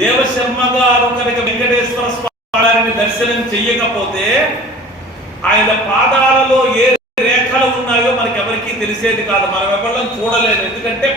దేవశర్మ గారు కనుక వెంకటేశ్వర స్వామిని దర్శనం చెయ్యకపోతే ఆయన పాదాలలో ఏ రేఖలు ఉన్నాయో మనకెవరికీ తెలిసేది కాదు. మనం ఎవరిని చూడలేదు. ఎందుకంటే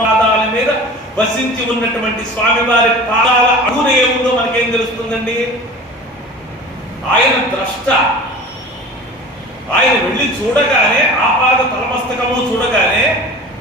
పాదాల మీద వసించి ఉన్నటువంటి స్వామివారి పాదాల అడుగున ఏముందో మనకేం తెలుస్తుందండి? ఆయన ద్రష్ట. ఆయన వెళ్ళి చూడగానే ఆ పాద తలమస్తకము చూడగానే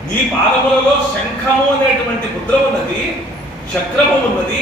నీ పాదములలో శంఖము అనేటువంటి ముద్ర ఉన్నది, చక్రము ఉన్నది,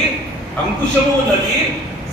అంకుశము ఉన్నది,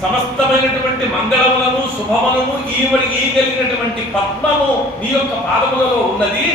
సమస్తమైనటువంటి మంగళములను శుభములను ఈగలిగినటువంటి పద్మము నీ యొక్క పాదములలో ఉన్నది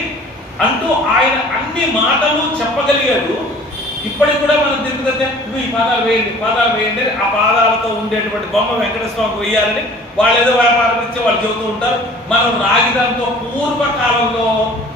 అంటూ ఆయన అన్ని మాటలు చెప్పగలిగాడు. ఇప్పటికి కూడా మనం తిరుగుతుంటే నువ్వు ఈ పాదాలు వేయండి ఆ పాదాలతో ఉండేటువంటి బొమ్మ వెంకటేశ్వరకి వేయాలని వాళ్ళు ఏదో వ్యాపారం ఇచ్చి వాళ్ళు చెబుతూ ఉంటారు. మనం రాగిదాంతో పూర్వకాలంలో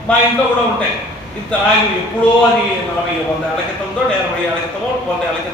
మా ఇంట్లో కూడా ఉంటాయి. ఇంత రాగి ఎప్పుడో అది 40-100 ఏళ్ల క్రితంలో 80 ఏళ్ల క్రితమో 100 ఏళ్ల క్రితం